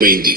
పోయింది.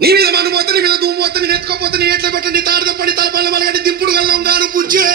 నీ మీద మను పోతే, నీ మీద దుమ్ము పోతే, నేను ఎత్తుకోపోతే, నీ ఎట్ల పెట్ట, నీ తాడుతో పడి తలపల్ల మలగడి దింపుడు గల్లం గాను బుజ్జే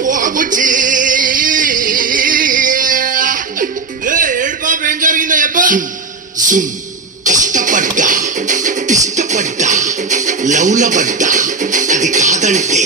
ఓ బుజ్జి. ఏడు పాప ఏం జరిగిందో చెప్పా. కష్టపడ్డా, ఇష్టపడ్డా, లౌలబడ్డా, అది కాదంటే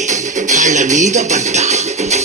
కాళ్ళ మీద పడ్డా,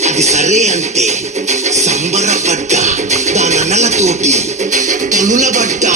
అది సరే అంటే సంబరపడ్డా, దానన్నలతోటి తనులబడ్డా,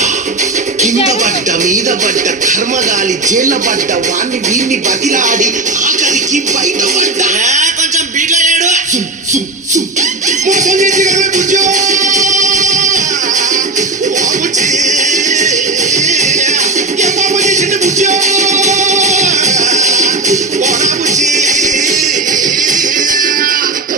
కింద పడ్డ మీద పడ్డ, కర్మగాలి జైళ్ళ పడ్డ, వాణ్ణి వీణ్ణి బతిలాడి ఆఖరికి బయట